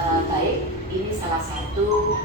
Baik, ini salah satu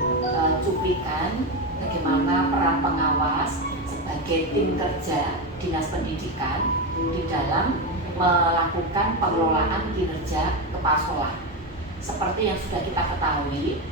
cuplikan bagaimana peran pengawas sebagai tim kerja Dinas Pendidikan di dalam melakukan pengelolaan kinerja kepala sekolah. Seperti yang sudah kita ketahui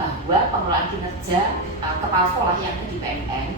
bahwa pengelolaan kinerja kepala sekolah yang ada di PMN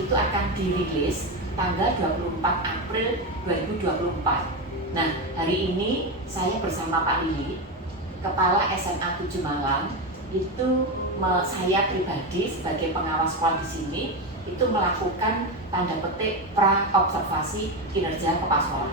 itu akan dirilis tanggal 24 April 2024. Nah, hari ini saya bersama Pak Lili, Kepala SMA 7 Malang, itu saya pribadi sebagai pengawas sekolah di sini itu melakukan tanda petik pra observasi kinerja kepala sekolah.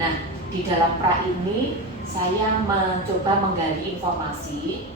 Nah, di dalam pra ini saya mencoba menggali informasi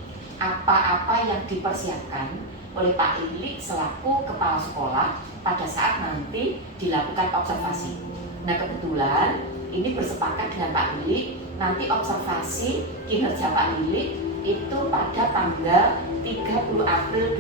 apa-apa yang dipersiapkan oleh Pak Lili selaku kepala sekolah pada saat nanti dilakukan observasi. Nah, kebetulan ini bersepakat dengan Pak Lili, nanti observasi kinerja Pak Lili itu pada tanggal 30 April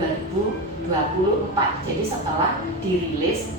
2024. Jadi setelah dirilis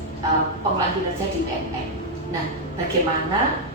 pengelolaan kinerja di PMN. Nah, bagaimana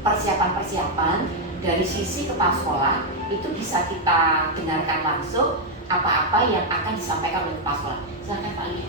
persiapan-persiapan dari sisi kepala sekolah itu bisa kita dengarkan langsung apa-apa yang akan disampaikan oleh kepala sekolah. Silakan Pak Lili.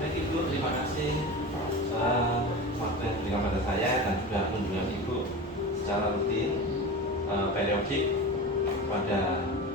Baik Ibu, terima kasih waktu yang diberikan pada saya dan juga kunjungan Ibu secara rutin periodik kepada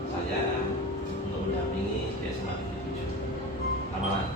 saya untuk mendampingi di SMA 7 Malang.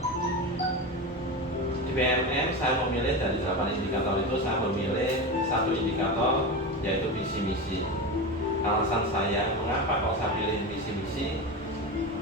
Di PMN saya memilih dari 8 indikator itu saya memilih satu indikator yaitu visi misi. Alasan saya mengapa kalau saya pilih visi misi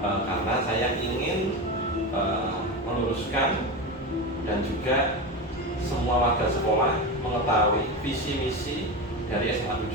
karena saya ingin meluruskan dan juga semua warga sekolah mengetahui visi misi dari SMA 7,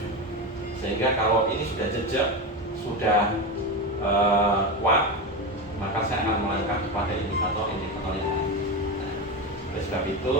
sehingga kalau ini sudah jejak, sudah kuat, maka saya akan melangkah kepada indikator-indikator yang lain. Nah, oleh sebab itu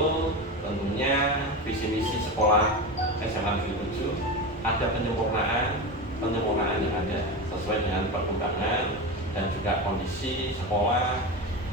tentunya visi misi sekolah SMA 7 ada penyempurnaan yang ada sesuai dengan perkembangan dan juga kondisi sekolah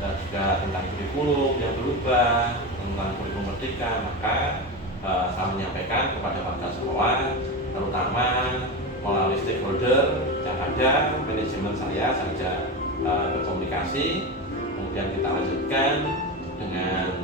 dan juga tentang kurikulum yang berubah, tentang kurikulum merdeka. Maka saya menyampaikan kepada warga sekolah, terutama melalui stakeholder yang ada, manajemen saya saja berkomunikasi, kemudian kita lanjutkan dengan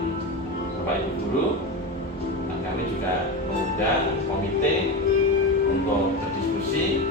Bapak Ibu Guru, dan kami juga mengundang komite untuk berdiskusi.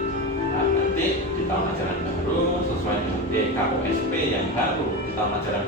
Nah, nanti di tahun ajaran baru sesuai dengan DKOSP yang baru di tahun ajaran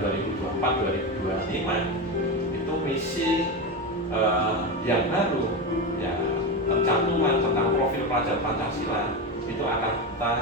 2024-2025 itu misi yang baru ya, pencantuman tentang profil pelajar Pancasila itu akan kita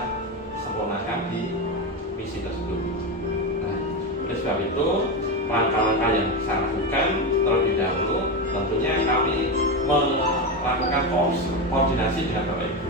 sempurnakan di misi tersebut. Nah, oleh sebab itu langkah-langkah yang saya lakukan terlebih dahulu tentunya kami melakukan koordinasi dengan Bapak Ibu.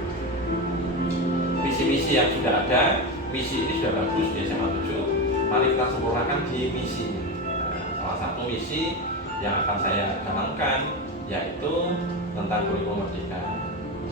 Visi-misi yang sudah ada, misi ini sudah bagus di SMA 7, mari kita sempurnakan di misi. Nah, salah satu misi yang akan saya canangkan yaitu tentang kurikulum merdeka,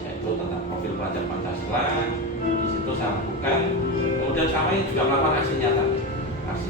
yaitu tentang profil pelajar Pancasila. Di situ saya lakukan. Kemudian kami juga melakukan aksi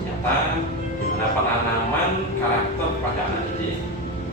nyata di mana penanaman karakter pada anak didik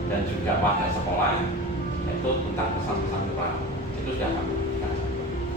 dan juga warga sekolah, yaitu tentang pesan-pesan moral. Itu sudah kami lakukan.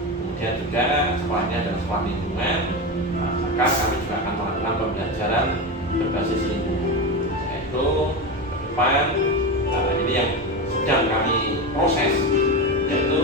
Kemudian juga sekolahnya adalah sekolah lingkungan, maka kami juga akan melakukan pembelajaran berbasis lingkungan, yaitu ke depan ini yang sedang kami proses, yaitu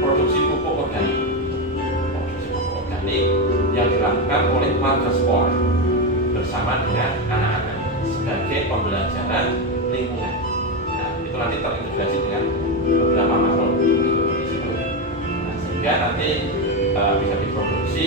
produksi pupuk organik yang dilakukan oleh warga sekolah bersama dengan anak-anak sebagai pembelajaran lingkungan. Nah, itu nanti terintegrasi dengan beberapa makro di situ. Nah, sehingga nanti bisa diproduksi,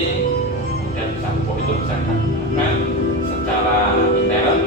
kemudian bisa pupuk itu bisa digunakan secara intern,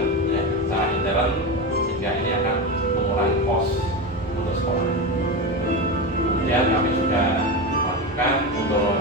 sehingga ini akan mengurangi kos untuk sekolah. Kemudian kami juga melakukan untuk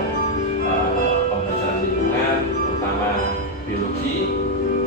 pembelajaran lingkungan, terutama biologi,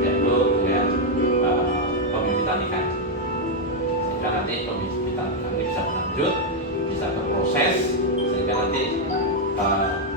yaitu dengan pembibitan ikan, sehingga nanti pembibitan ikan ini bisa berlanjut, bisa berproses, sehingga nanti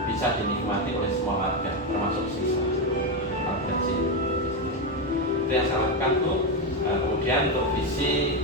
bisa dinikmati oleh semua warga, termasuk siswa. Itu yang saya lakukan, Bu. Kemudian untuk visi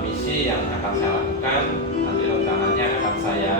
misi yang akan saya lakukan nanti rencananya akan saya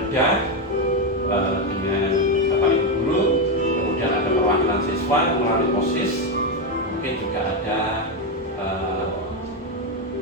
bedah dengan Bapak Ibu siswa melalui OSIS, mungkin juga ada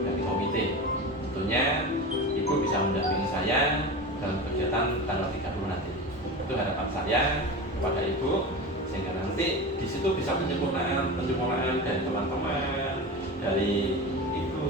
dari komite. Tentunya Ibu bisa mendampingi saya dalam kegiatan tanggal 30 nanti. Itu harapan saya kepada Ibu, sehingga nanti di situ bisa penyempurnaan dari teman-teman, dari Ibu,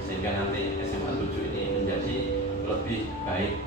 sehingga nanti SMA 7 ini menjadi lebih baik.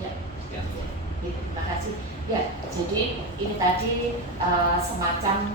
Ya. Ya. Terima kasih. Ya, jadi ini tadi semacam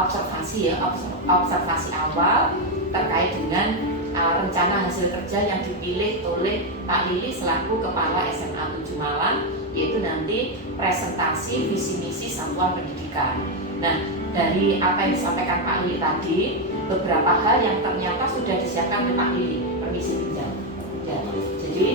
observasi ya, observasi awal terkait dengan rencana hasil kerja yang dipilih oleh Pak Lili selaku Kepala SMA 7 Malang, yaitu nanti presentasi visi misi satuan pendidikan. Nah, dari apa yang disampaikan Pak Lili tadi, beberapa hal yang ternyata sudah disiapkan oleh Pak Lili. Permisi pinjam. Ya, jadi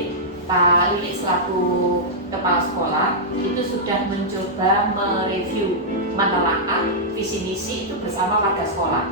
Pak Lili selaku Kepala Sekolah itu sudah mencoba mereview, menelaah visi misi itu bersama warga sekolah,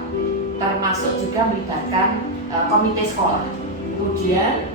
termasuk juga melibatkan komite sekolah. Kemudian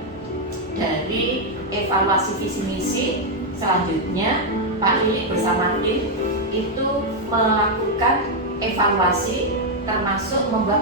dari evaluasi visi misi selanjutnya Pak Lili bersama tim itu melakukan evaluasi, termasuk membuat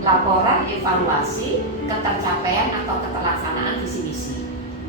laporan evaluasi ketercapaian atau keterlaksanaan visi misi.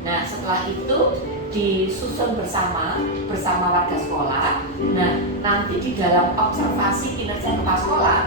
Nah, setelah itu disusun bersama warga sekolah. Nah, nanti di dalam observasi kinerja kepala sekolah,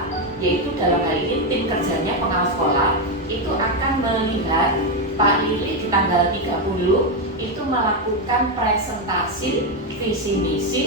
yaitu dalam hal ini tim kerjanya pengawas sekolah, itu akan melihat Pak Lili di tanggal 30 itu melakukan presentasi visi misi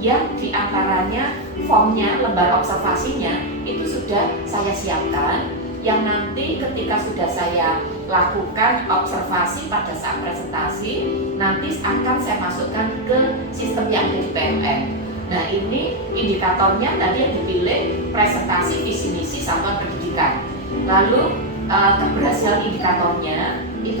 yang diantaranya formnya, lembar observasinya itu sudah saya siapkan, yang nanti ketika sudah saya lakukan observasi pada saat presentasi, nanti akan saya masukkan ke sistem yang ada di PMM. Nah, ini indikatornya tadi yang dipilih presentasi visi misi satuan pendidikan. Lalu keberhasilan indikatornya itu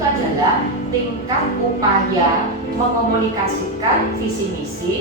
adalah tingkat upaya mengomunikasikan visi misi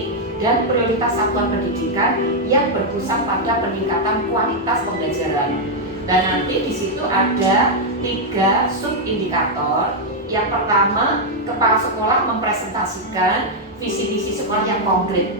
dan prioritas satuan pendidikan yang berpusat pada peningkatan kualitas pembelajaran. Dan nanti di situ ada 3 sub-indikator. Yang pertama, kepala sekolah mempresentasikan visi misi sekolah yang konkret,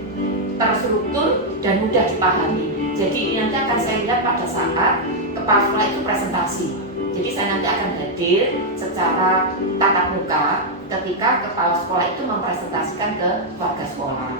terstruktur, dan mudah dipahami. Jadi ini nanti akan saya lihat pada saat kepala sekolah itu presentasi. Jadi saya nanti akan hadir secara tatap muka ketika kepala sekolah itu mempresentasikan ke warga sekolah.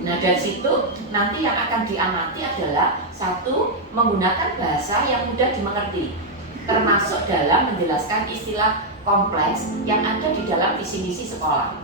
Nah, dari situ nanti yang akan diamati adalah 1, menggunakan bahasa yang mudah dimengerti, termasuk dalam menjelaskan istilah kompleks yang ada di dalam visi misi sekolah.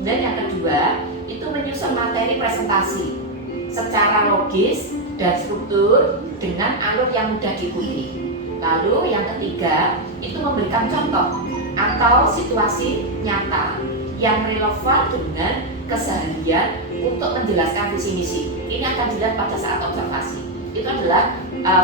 Dan yang kedua, itu menyusun materi presentasi secara logis dan struktur dengan alur yang mudah diikuti. Lalu yang ketiga, itu memberikan contoh atau situasi nyata yang relevan dengan keseharian untuk menjelaskan visi misi. Ini akan dilihat pada saat observasi. Itu adalah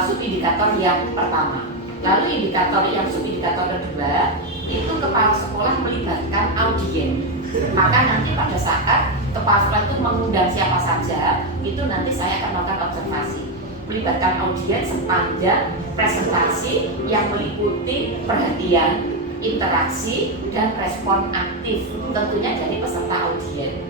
sub-indikator yang pertama. Lalu indikator yang sub-indikator kedua, itu kepala sekolah melibatkan audien. Maka nanti pada saat kepala sekolah itu mengundang siapa saja, itu nanti saya akan melakukan observasi, melibatkan audien sepanjang presentasi yang meliputi perhatian, interaksi, dan respon aktif tentunya dari peserta audien.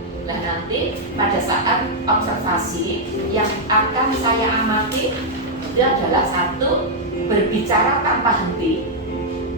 Nah, nanti pada saat observasi yang akan saya amati itu adalah 1, berbicara tanpa henti,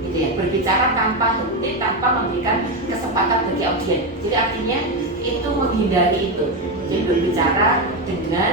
gitu ya, berbicara tanpa henti, tanpa memberikan kesempatan bagi audien. Jadi artinya itu menghindari itu. Jadi berbicara dengan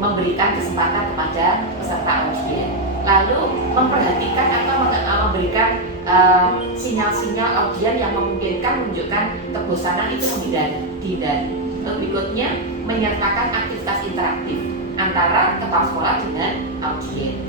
memberikan kesempatan kepada peserta audien. Lalu memperhatikan atau memberikan sinyal-sinyal audien yang memungkinkan menunjukkan kebosanan, itu dihindari. Berikutnya, menyertakan aktivitas interaktif antara kepala sekolah dengan audien.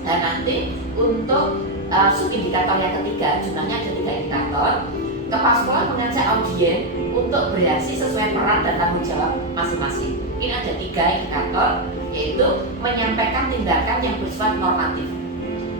Dan nanti untuk sub-indikator yang ketiga, jumlahnya ada 3 indikator. Kepala sekolah mengajak audien untuk bereaksi sesuai peran dan tanggung jawab masing-masing. Ini ada 3 indikator, yaitu menyampaikan tindakan yang bersifat normatif,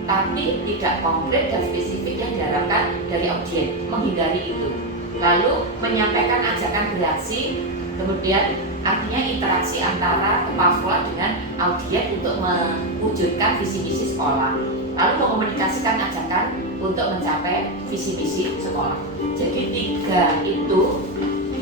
tapi tidak konkret dan spesifik yang diharapkan dari audien, menghindari itu. Lalu menyampaikan ajakan bereaksi, kemudian artinya interaksi antara kepala sekolah dengan audien untuk mewujudkan visi misi sekolah. Lalu mengomunikasikan ajakan untuk mencapai visi misi sekolah. Jadi 3 itu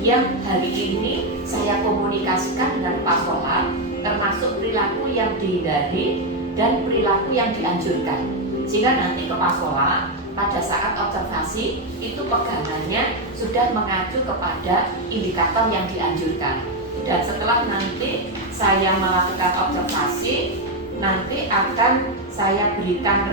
yang hari ini saya komunikasikan dengan Pak Sekolah, termasuk perilaku yang dihindari dan perilaku yang dianjurkan. Sehingga nanti Kepala Sekolah pada saat observasi itu pegangannya sudah mengacu kepada indikator yang dianjurkan. Dan setelah nanti saya melakukan observasi, nanti akan saya berikan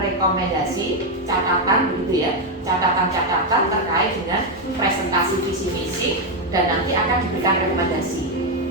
rekomendasi, catatan begitu ya, catatan-catatan terkait dengan presentasi visi misi, dan nanti akan diberikan rekomendasi.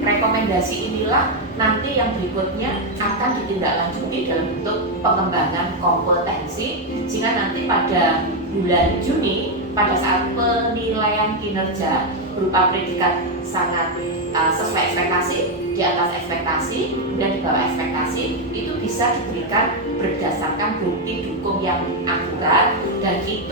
Rekomendasi inilah nanti yang berikutnya akan ditindaklanjuti dalam bentuk pengembangan kompetensi, sehingga nanti pada bulan Juni pada saat penilaian kinerja berupa predikat sangat sesuai ekspektasi, di atas ekspektasi, dan di bawah ekspektasi, itu bisa diberikan berdasarkan bukti dukung yang akurat, dan itu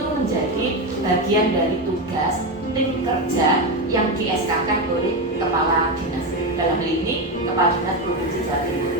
menjadi bagian dari tugas tim kerja yang di-SK-kan oleh Kepala Dinas, dalam hal ini Kepala Dinas Provinsi Jawa Timur.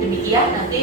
Demikian nanti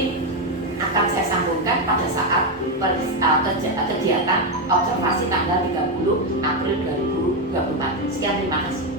akan saya sambungkan pada saat kegiatan observasi tanggal 30 April 2024. Sekian, terima kasih.